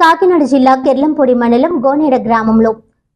కాకినాడ జిల్లా కిర్లంపూడి మండలం గోనేడ గ్రామంలో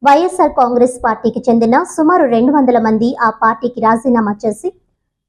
వైఎస్ఆర్ కాంగ్రెస్ పార్టీకి చెందిన సుమారు 200 మంది ఆ పార్టీకి రాజీనామా చేసి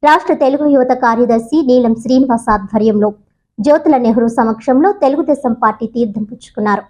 రాష్ట్ర తెలుగు యువత కార్యదర్శి నీలం శ్రీనివాస్ ఆధ్వర్యంలో జ్యోతుల నెహ్రూ సమక్షంలో తెలుగుదేశం పార్టీ తీర్థం పుచ్చుకున్నారు.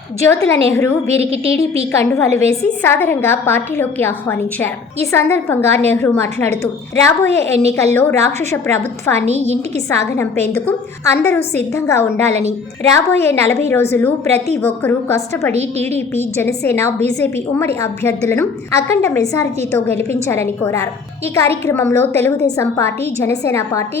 జ్యోతుల నెహ్రూ వీరికి టీడీపీ కండువాలు వేసి సాదరంగా పార్టీలోకి ఆహ్వానించారు. ఈ సందర్భంగా నెహ్రూ మాట్లాడుతూ రాబోయే ఎన్నికల్లో రాక్షస ప్రభుత్వాన్ని ఇంటికి సాగనంపేందుకు అందరూ సిద్ధంగా ఉండాలని, రాబోయే 40 రోజులు ప్రతి ఒక్కరూ కష్టపడి టీడీపీ, జనసేన, బీజేపీ ఉమ్మడి అభ్యర్థులను అఖండ మెజారిటీతో గెలిపించాలని కోరారు. ఈ కార్యక్రమంలో Telugu Desam party, Janasena party,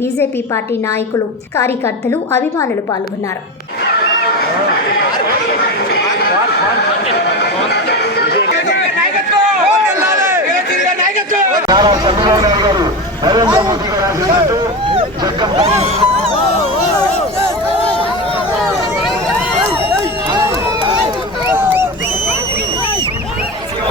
BJP party నాయకులు, కార్యకర్తలు, అభిమానులు పాల్గొన్నారు.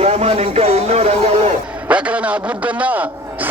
గ్రామాన్ని ఇంకా ఎన్నో రంగాల్లో ఎక్కడైనా అభివృద్ధి ఉన్నా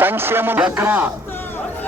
సంక్షేమం, ఎక్కడ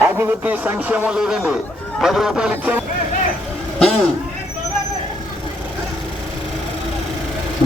అభివృద్ధి సంక్షేమం లేదండి. 10 రూపాయలు ఇచ్చాం.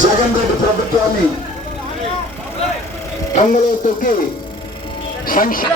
జగన్ రెడ్డి ప్రభుత్వాన్ని కంగలో తొక్కి సంక్షేమ